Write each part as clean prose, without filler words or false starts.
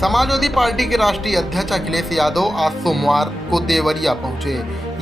Samajwadi party के राष्ट्रीय अध्यक्ष अखिलेश यादव आज सोमवार को देवरिया पहुंचे।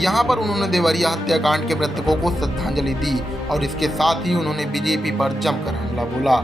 यहां पर उन्होंने देवरिया हत्याकांड के मृतकों को श्रद्धांजलि दी और इसके साथ ही उन्होंने बीजेपी पर जमकर हमला बोला।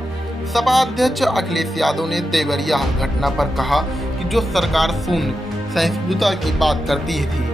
सपा अध्यक्ष अखिलेश यादव ने देवरिया घटना पर कहा कि जो सरकार शून्य सहिष्णुता की बात करती थी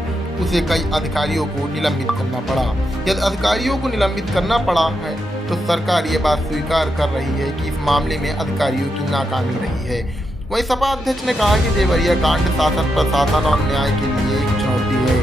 उसे कई अधिकारियों को निलंबित करना पड़ा। यदि अधिकारियों को निलंबित करना पड़ा है तो सरकार ये बात स्वीकार कर रही है कि इस मामले में अधिकारियों की नाकामी रही है। वहीं सपा अध्यक्ष ने कहा कि देवरिया कांड शासन प्रशासन और न्याय के लिए एक चुनौती है।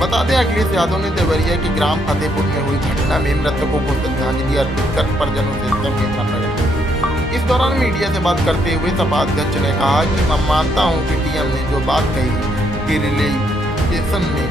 बता दें, अखिलेश यादव ने देवरिया के ग्राम फतेहपुर में हुई घटना में मृतकों को श्रद्धांजलि अर्पित कर परिजनों से संवेदना प्रकट की। इस दौरान मीडिया से बात करते हुए सपा अध्यक्ष ने कहा कि मैं मानता हूँ कि डीएम ने जो बात कही कि रिलेशन में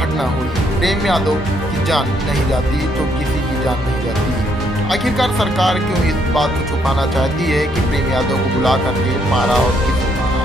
घटना हुई, प्रेम यादव की जान नहीं जाती तो किसी की जान नहीं जाती। आखिरकार सरकार क्यों इस बात को छुपाना चाहती है कि प्रेम यादव को बुला करके मारा और किसको मारा?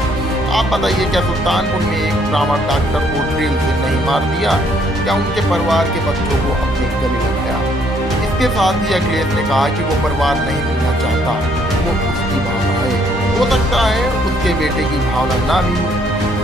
आप बताइए, क्या सुल्तानपुर में एक ब्राह्मण डॉक्टर को ड्रिल से नहीं मार दिया? क्या उनके परिवार के बच्चों को अपने गले लगाया? इसके साथ ही अखिलेश ने कहा कि वो परिवार नहीं मिलना चाहता, वो उसकी भावना है। हो सकता है उसके बेटे की भावना ना भी हो।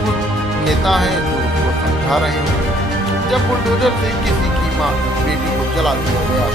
कुछ नेता हैं जो उसको समझा रहे हैं। जब बुलडोजर से किसी की माँ बेटी को जला दिया गया,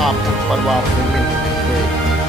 आप उस परिवार से मिल गए।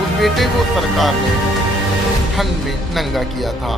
उस बेटे को सरकार ने ठंड में नंगा किया था।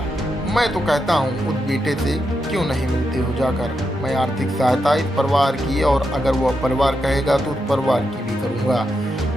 मैं तो कहता हूँ उस बेटे से क्यों नहीं मिलते हो जाकर। मैं आर्थिक सहायता इस परिवार की और अगर वो परिवार कहेगा तो उस परिवार की भी करूँगा।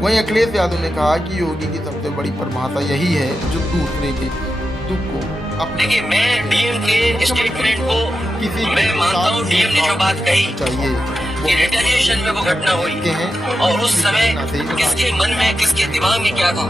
वहीं अखिलेश यादव ने कहा कि योगी की सबसे बड़ी परिभाषा यही है जो दूसरे के दुख को देखिए, मैं डीएम के स्टेटमेंट को किसी मैं मानता हूँ। डीएम ने जो बात कही चाहिए कि रिटेलिएशन में वो घटना हुई और उस समय किसके मन में किसके दिमाग में क्या था।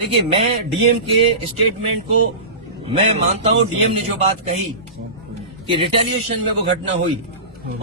देखिए, मैं डीएम के स्टेटमेंट को मैं मानता हूँ। डीएम ने जो बात कही कि रिटेलिएशन में वो घटना हुई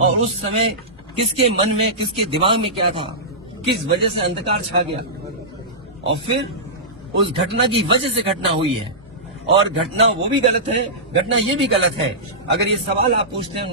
और उस समय किसके मन में किसके दिमाग में क्या था, किस वजह से अंधकार छा गया और फिर उस घटना की वजह से घटना हुई है। और घटना वो भी गलत है, घटना ये भी गलत है। अगर ये सवाल आप पूछते हैं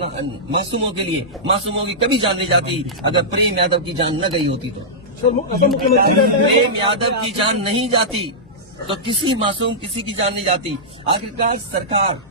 मासूमों के लिए, मासूमों की कभी जान नहीं जाती अगर प्रेम यादव की जान न गई होती तो। प्रेम यादव की जान नहीं जाती तो किसी मासूम किसी की जान नहीं जाती। आखिरकार सरकार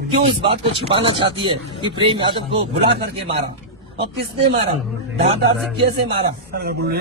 क्यों इस बात को छिपाना चाहती है कि प्रेम यादव को बुला करके मारा और किसने मारा, धारदार से कैसे मारा?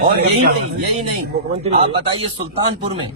और यही नहीं आप बताइए, सुल्तानपुर में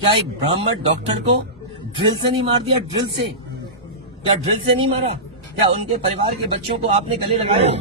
क्या एक ब्राह्मण डॉक्टर को ड्रिल से नहीं मार दिया? ड्रिल से क्या ड्रिल से नहीं मारा? क्या उनके परिवार के बच्चों को आपने गले लगाए?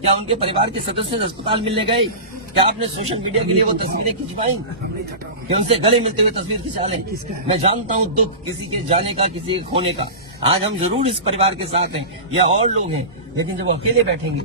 क्या उनके परिवार के सदस्य अस्पताल मिलने गए? क्या आपने सोशल मीडिया के लिए वो तस्वीरें खिंचवाई कि उनसे गले मिलते हुए तस्वीर खिंचा लें? मैं जानता हूँ दुख किसी के जाने का, किसी के खोने का। आज हम जरूर इस परिवार के साथ हैं या और लोग हैं, लेकिन जब वो अकेले बैठेंगे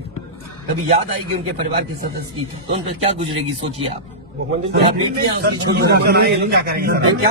कभी याद आएगी उनके परिवार के सदस्य की तो उन पर क्या गुजरेगी? सोचिए आप। क्या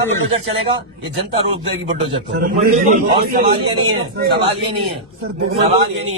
बुलडोजर चलेगा? ये जनता रोक देगी बुलडोजर को। और सवाल ये नहीं है, सवाल ये नहीं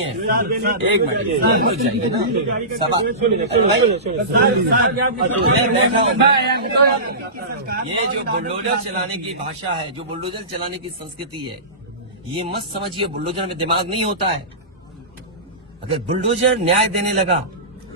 है। एक मिनट हो जाएगी ना सवाल। मैं बैठा हूँ। ये जो बुलडोजर चलाने की भाषा है, जो बुलडोजर चलाने की संस्कृति है, ये मत समझिए बुलडोजर में दिमाग नहीं होता है। अगर बुलडोजर न्याय देने लगा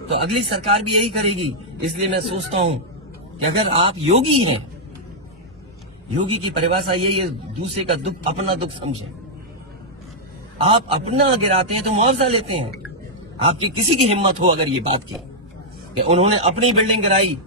तो अगली सरकार भी यही करेगी। इसलिए मैं सोचता हूं कि अगर आप योगी हैं, योगी की परिभाषा यही है, दूसरे का दुख अपना दुख समझे। आप अपना गिराते हैं तो मुआवजा लेते हैं। आपकी किसी की हिम्मत हो अगर ये बात की कि उन्होंने अपनी बिल्डिंग गिराई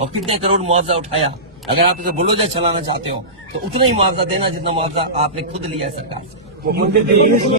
और कितने करोड़ मुआवजा उठाया, अगर आप इसे बुलडोजर चलाना चाहते हो तो उतना ही मुआवजा देना जितना मुआवजा आपने खुद लिया है सरकार से।